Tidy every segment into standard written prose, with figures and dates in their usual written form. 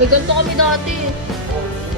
May ganito kami dati.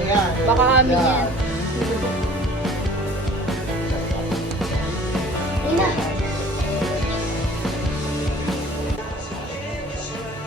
Ayan. Baka amin yan. Ina.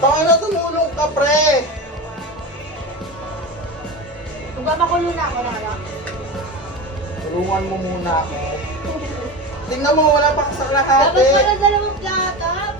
Paano tumulong ka, pre? Magmamakulo na ako, Nana. Tulungan mo muna ako. Tingnan mo, wala pa sa lahat Dapat eh. pala dalawang platas.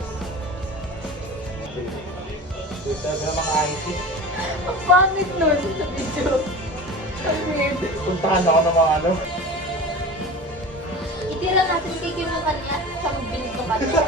Ito na mga IT. Ang pangit nun sa video. Ang weird. Puntahan ako ng mga ano. Itira natin kay Kim ng kanya. Siyang binig ng kanya.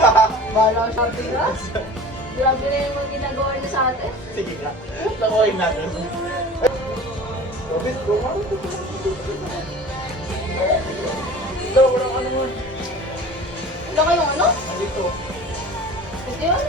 Bala siya. Tira. Grabe na yung mga ginagawa niya sa atin. Sige nga. Nakuhin natin. Robin, kumano ito? Ito, walang ano mo. Wala kayong ano? Dito. Ito yun.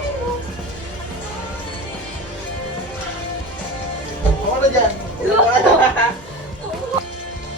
Ako na dyan.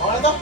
Ako na to.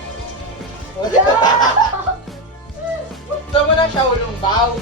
Ito mo na siya, ulong baw.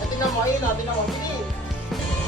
At tinan mo, ayun na, tinan mo. Bilis.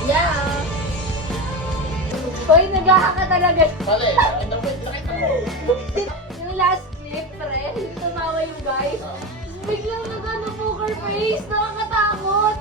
Yeah. Hoy, nag-ahaka talaga. Bale, nakita mo. Yung last clip, pre, tumawa yung guys. Biglang nag-ano poker face, nakakatakot.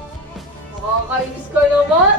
Makakainis ka naman.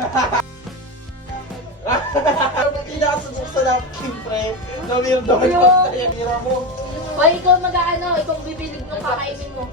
Hindi nakasubok sa napkin, pre. Na-weirdo ka naman sa yanira mo. Hoy, ikaw mag-ano, ikaw bibilig nung kakainin mo.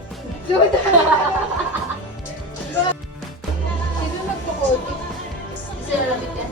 Dude. Sino nagpo-COVID? Sila labit yan.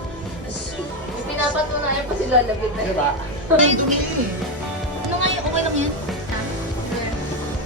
Yung pinapatunayan pa sila labit na. Diba? Ay, dumi. Ano nga yun? Okay lang yun?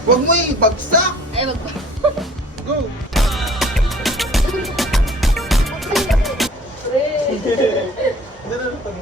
Huwag mo ibagsak. Ay, wag pa. Go. Pre. Dito na pag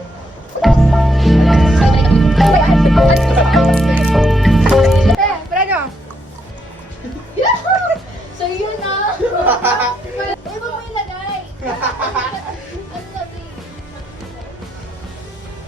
So yun ah. Uy, wag mo ilagay. Ano sabi?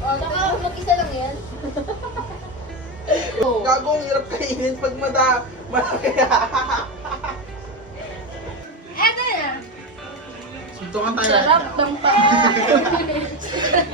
Oh, mag-isa lang yan. Gagong hirap kainin pag malaki. Eto na. Suntukan tayo. Sarap ng pa. 1,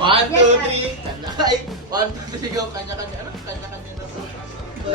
2, 3. Ay, 1, 2, 3, go. Kanya-kanya. Ano? Kanya-kanya na sa...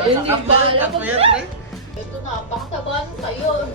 Hindi ba alam? Ano yan, pre? Ito na, pakataba nung sa'yo.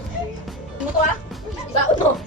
Ano to ah? Ibaon mo.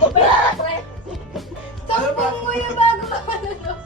Opera, pre. Sampung mo yung bago ka ano.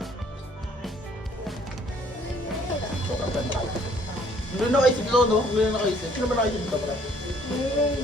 Hindi na kaisip lo, no? Hindi na kaisip. Sino ba nakaisip ka pala?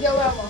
Gawa mo.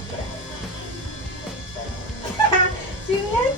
Sino yan?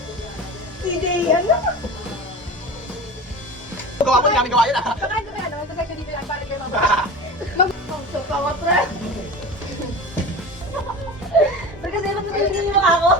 Si Jay, ano? Gawa mo, hindi kami gawa yun ah. Pakain ko ba ano? Ito sa dito ang balik kayo mga so, pawa, pre. Pero kasi naman sa yung mukha ko.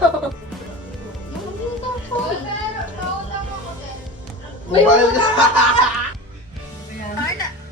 Mobile ka.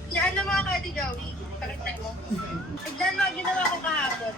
Yan na mga Kati Joey. Pakita mo. Tignan mo, ginawa ko kahapon.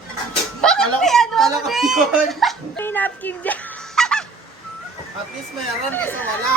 Kala ko yun. May napkin dyan. At least mayroon kasi wala.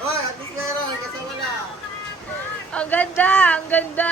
Oy, at least mayroon kasi wala. Ang ganda, ang ganda.